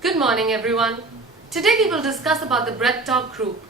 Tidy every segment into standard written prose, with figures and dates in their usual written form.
Good morning everyone. Today we will discuss about the BreadTalk Group,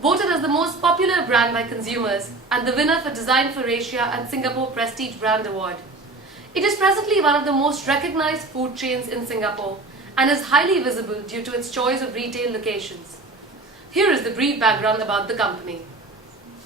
voted as the most popular brand by consumers and the winner for Design for Asia and Singapore Prestige Brand Award. It is presently one of the most recognized food chains in Singapore and is highly visible due to its choice of retail locations. Here is the brief background about the company.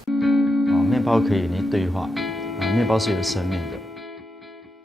面包可以与你对话，面包是有生命的。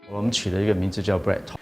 我们取了一个名字叫 BreadTalk。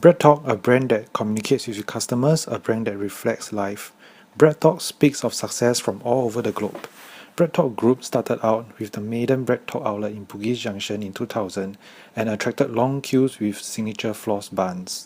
BreadTalk, a brand that communicates with customers, a brand that reflects life. BreadTalk speaks of success from all over the globe. BreadTalk Group started out with the maiden BreadTalk outlet in Bugis Junction in 2000 and attracted long queues with signature floss buns.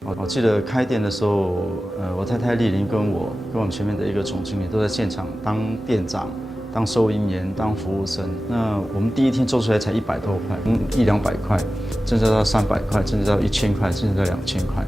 我记得开店的时候，我太太丽玲跟我们前面的一个总经理都在现场当店长、当收银员、当服务生。那我们第一天做出来才100多块，100-200块，甚至到300块，甚至到1000块，甚至到2000块。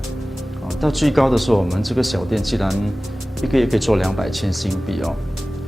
到最高的时候，我们这个小店竟然一个月可以做200千新币哦。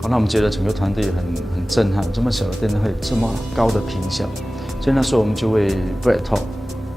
那我们觉得整个团队很震撼，这么小的店会有这么高的评效。所以那时候我们就为 BreadTalk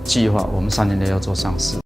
计划，我们3年内要做上市。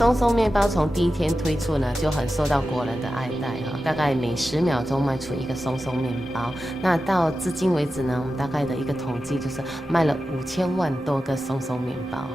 松松面包从第一天推出呢，就很受到国人的爱戴哈，大概每10秒钟卖出一个松松面包。那到至今为止呢，我们大概的一个统计就是卖了5000万多个松松面包。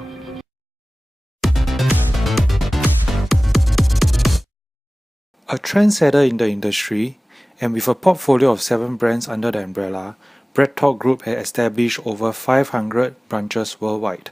A trendsetter in the industry, and with a portfolio of 7 brands under the umbrella, BreadTalk Group has established over 500 branches worldwide.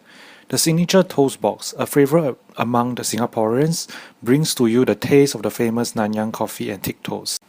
The signature toast box, a favorite among the Singaporeans, brings to you the taste of the famous Nanyang coffee and thick toast.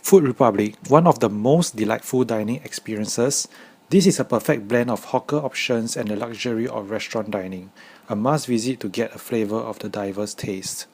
Food Republic, one of the most delightful dining experiences, this is a perfect blend of hawker options and the luxury of restaurant dining, a must visit to get a flavor of the diverse taste.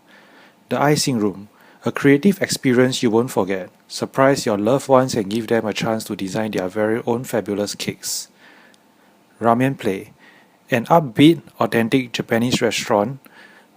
The Icing Room, a creative experience you won't forget. Surprise your loved ones and give them a chance to design their very own fabulous cakes. Ramen Play, an upbeat, authentic Japanese restaurant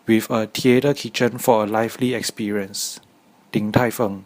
with a theater kitchen for a lively experience. Din Tai Fung.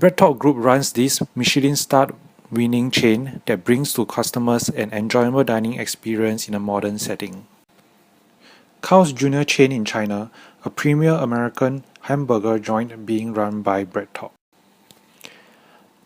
BreadTalk Group runs this Michelin-starred winning chain that brings to customers an enjoyable dining experience in a modern setting. Carl's Jr. chain in China, a premier American hamburger joint being run by BreadTalk.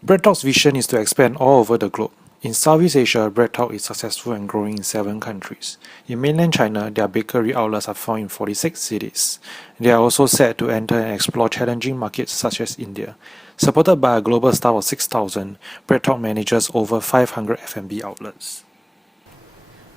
BreadTalk's vision is to expand all over the globe. In Southeast Asia, BreadTalk is successful and growing in 7 countries. In mainland China, their bakery outlets are found in 46 cities. They are also set to enter and explore challenging markets such as India. Supported by a global staff of 6,000, BreadTalk manages over 500 F&B outlets.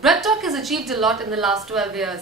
BreadTalk has achieved a lot in the last 12 years,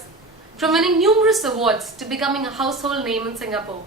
from winning numerous awards to becoming a household name in Singapore.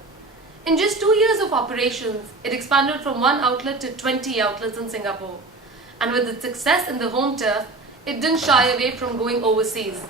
In just 2 years of operations, it expanded from 1 outlet to 20 outlets in Singapore. And with its success in the home turf, it didn't shy away from going overseas.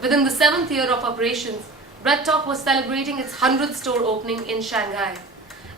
Within the 7th year of operations, BreadTalk was celebrating its 100th store opening in Shanghai.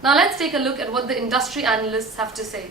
Now let's take a look at what the industry analysts have to say.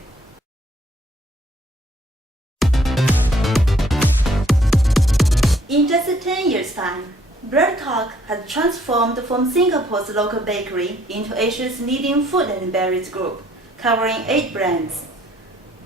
In just 10 years' time, BreadTalk has transformed from Singapore's local bakery into Asia's leading food and beverage group, covering 8 brands.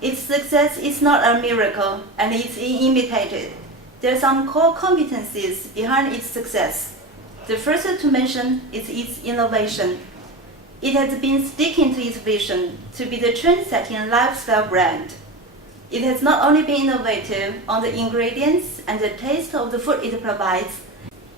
Its success is not a miracle and it's imitated. There are some core competencies behind its success. The first to mention is its innovation. It has been sticking to its vision to be the trend-setting lifestyle brand. It has not only been innovative on the ingredients and the taste of the food it provides,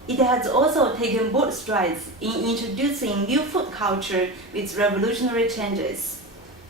it has also taken bold strides in introducing new food culture with revolutionary changes.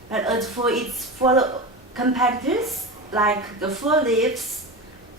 But as for its fellow competitors like the Four Leaves,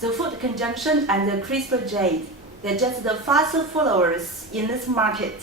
the Food Conjunction and the Crystal Jade, they're just the fast followers in this market.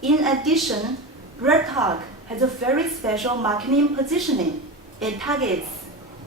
In addition, BreadTalk has a very special marketing positioning. It targets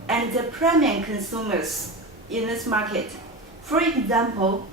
and the premium consumers in this market. For example,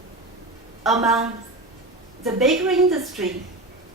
among the bakery industry,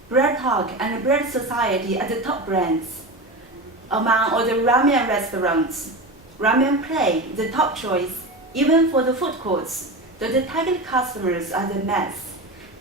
BreadTalk and Bread Society are the top brands. Among all the ramen restaurants, Ramen Play is the top choice, even for the food courts, though the target customers are the mass.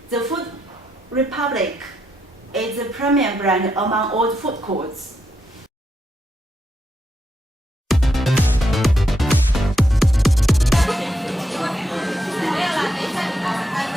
The Food Republic is the premium brand among all the food courts.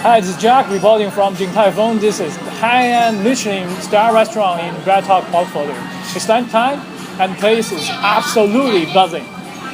Hi, this is Jack reporting from Din Tai Fung. This is the high-end Michelin star restaurant in Bread Talk portfolio. It's lunchtime and the place is absolutely buzzing.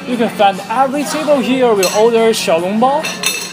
You can find every table here will order xiaolongbao,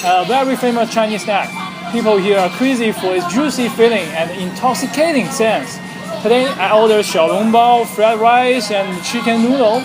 a very famous Chinese snack. People here are crazy for its juicy feeling and intoxicating sense. Today I ordered xiaolongbao, fried rice, and chicken noodle.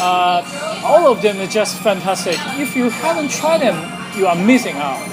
All of them are just fantastic. If you haven't tried them, you are missing out.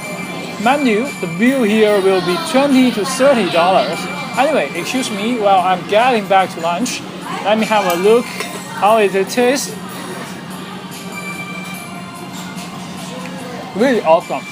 Mind you, the bill here will be $20 to $30. Anyway, excuse me while I'm getting back to lunch. Let me have a look how it tastes. Really awesome.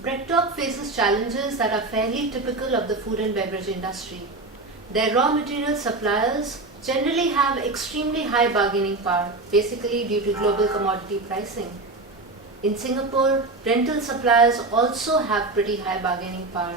Bread Talk faces challenges that are fairly typical of the food and beverage industry. Their raw material suppliers generally have extremely high bargaining power, basically due to global commodity pricing. In Singapore, rental suppliers also have pretty high bargaining power,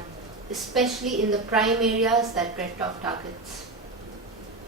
especially in the prime areas that Bread Talk targets.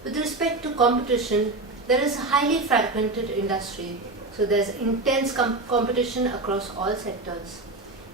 With respect to competition, there is a highly fragmented industry, so there's intense competition across all sectors.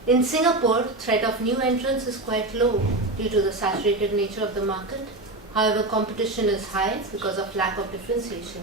In Singapore, threat of new entrants is quite low due to the saturated nature of the market. However, competition is high because of lack of differentiation.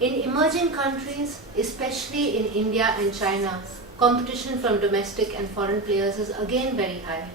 In emerging countries, especially in India and China, competition from domestic and foreign players is again very high.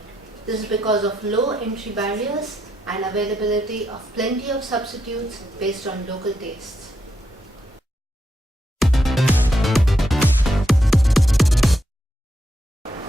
This is because of low entry barriers and availability of plenty of substitutes based on local tastes.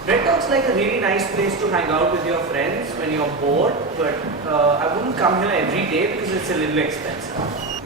Bread Talk's like a really nice place to hang out with your friends when you're bored, but I wouldn't come here every day because it's a little expensive.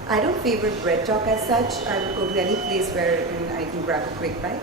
I don't favor Bread Talk as such. I would go to any place where I can grab a quick bite.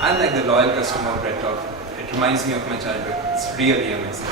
I'm like the loyal customer of Bread Talk. It reminds me of my childhood. It's really amazing.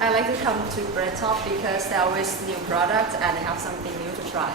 I like to come to Bread Talk because there are always new products and they have something new to try.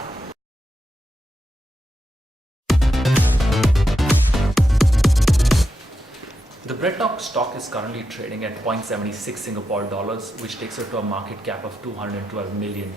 The Bread Talk stock is currently trading at 0.76 Singapore dollars, which takes it to a market cap of 212 million.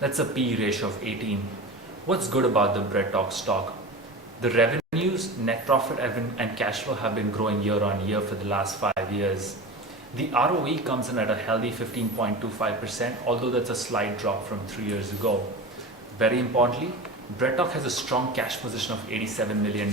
That's a PE ratio of 18. What's good about the Bread Talk stock? The revenues, net profit and cash flow have been growing year on year for the last 5 years. The ROE comes in at a healthy 15.25%, although that's a slight drop from 3 years ago. Very importantly, Bread Talk has a strong cash position of $87 million,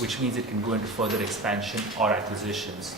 which means it can go into further expansion or acquisitions.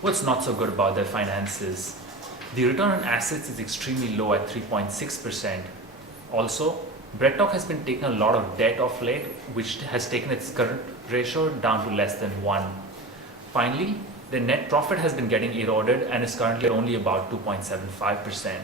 What's not so good about their finances? The return on assets is extremely low at 3.6%. Also, Bread Talk has been taking a lot of debt of late, which has taken its current ratio down to less than 1. Finally, the net profit has been getting eroded and is currently only about 2.75%.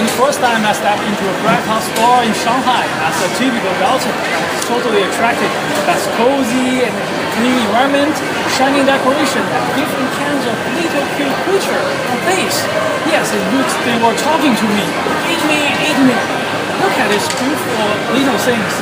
When the first time I stepped into a Bread Talk store in Shanghai as a typical Belgian, I was totally attracted by its cozy and clean environment, shining decoration, and different kinds of little cute creatures on face. Yes, it looks they were talking to me. Eat me, eat me. Look at these beautiful little things.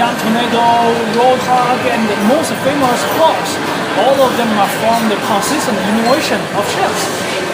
Young tomato, roadhog, and the most famous frogs. All of them are from the consistent innovation of chefs.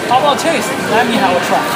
How about taste? Let me have a try.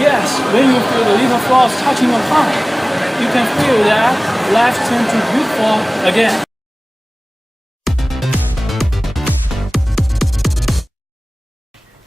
Yes, when you feel the little frogs touching your tongue, you can feel that life turns to beautiful again.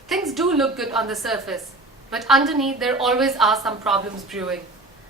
Things do look good on the surface, but underneath there always are some problems brewing.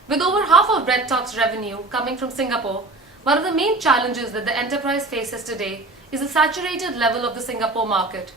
With over half of Bread Talk's revenue coming from Singapore, one of the main challenges that the enterprise faces today is the saturated level of the Singapore market.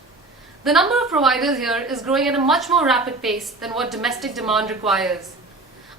The number of providers here is growing at a much more rapid pace than what domestic demand requires.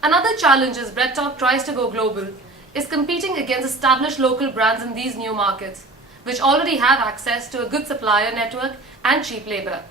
Another challenge as Bread Talk tries to go global is competing against established local brands in these new markets, which already have access to a good supplier network and cheap labor.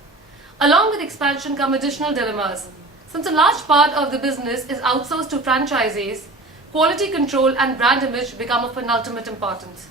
Along with expansion come additional dilemmas. Since a large part of the business is outsourced to franchisees, quality control and brand image become of penultimate importance.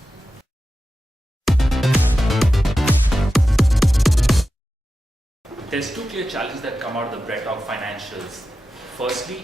There's two clear challenges that come out of the Bread Talk financials. Firstly,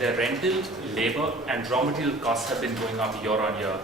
their rental, labor, and raw material costs have been going up year on year.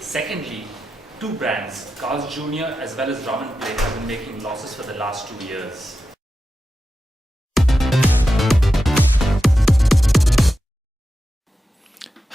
Secondly, two brands, Carl's Jr. as well as Ramen Plate, have been making losses for the last 2 years.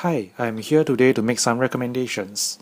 Hi, I am here today to make some recommendations.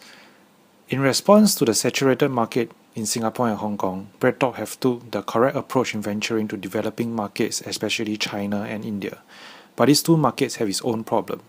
In response to the saturated market in Singapore and Hong Kong, BreadTalk have took the correct approach in venturing to developing markets, especially China and India. But these two markets have its own problem.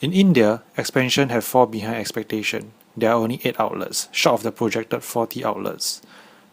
In India, expansion have fallen behind expectation. There are only 8 outlets, short of the projected 40 outlets.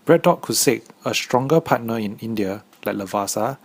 BreadTalk could seek a stronger partner in India, like Lavazza.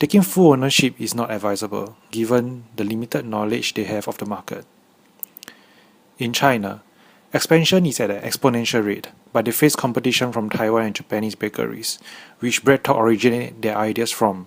Taking full ownership is not advisable, given the limited knowledge they have of the market. In China, expansion is at an exponential rate, but they face competition from Taiwan and Japanese bakeries, which BreadTalk originate their ideas from.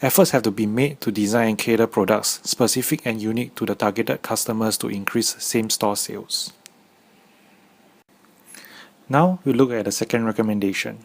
Efforts have to be made to design and cater products specific and unique to the targeted customers to increase same-store sales. Now we look at the second recommendation.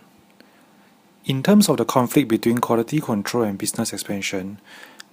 In terms of the conflict between quality control and business expansion,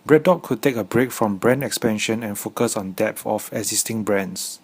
BreadTalk could take a break from brand expansion and focus on depth of existing brands.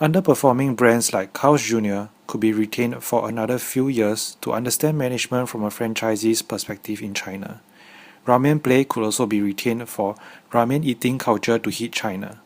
Underperforming brands like Carl's Jr. could be retained for another few years to understand management from a franchisee's perspective in China. Ramen Play could also be retained for ramen eating culture to hit China.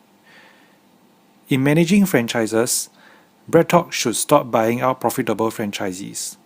In managing franchises, BreadTalk should stop buying out profitable franchisees.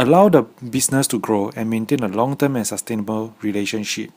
Allow the business to grow and maintain a long-term and sustainable relationship.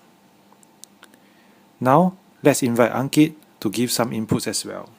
Now, let's invite Ankit to give some inputs as well.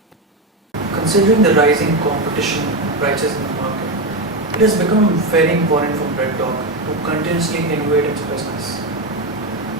Considering the rising competition prices in the market, it has become very important for BreadTalk to continuously innovate its business.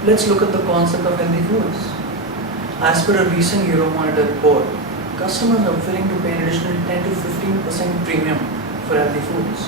Let's look at the concept of healthy foods. As per a recent Euromonitor report, customers are willing to pay an additional 10 to 15% premium for healthy foods.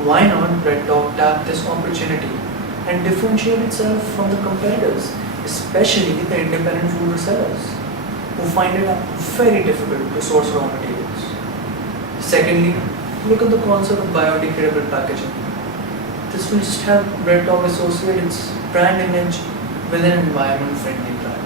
Why not BreadTalk tap this opportunity and differentiate itself from the competitors, especially the independent food resellers, who find it very difficult to source raw materials? Secondly, look at the concept of biodegradable packaging. This will just help BreadTalk associate its brand image with an environment-friendly brand.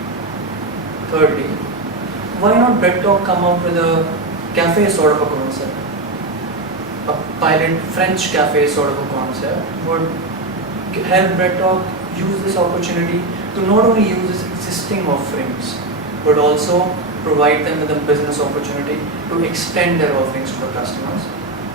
Thirdly, why not BreadTalk come out with a cafe sort of a concept? A pilot French cafe sort of a concept would help BreadTalk use this opportunity to not only use its existing offerings, but also provide them with a business opportunity to extend their offerings to the customers.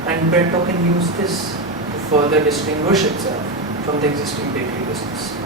And BreadTalk can use this to further distinguish itself from the existing bakery business.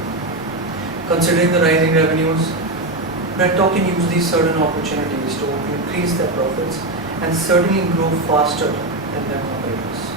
Considering the rising revenues, BreadTalk can use these certain opportunities to increase their profits and certainly grow faster than their competitors.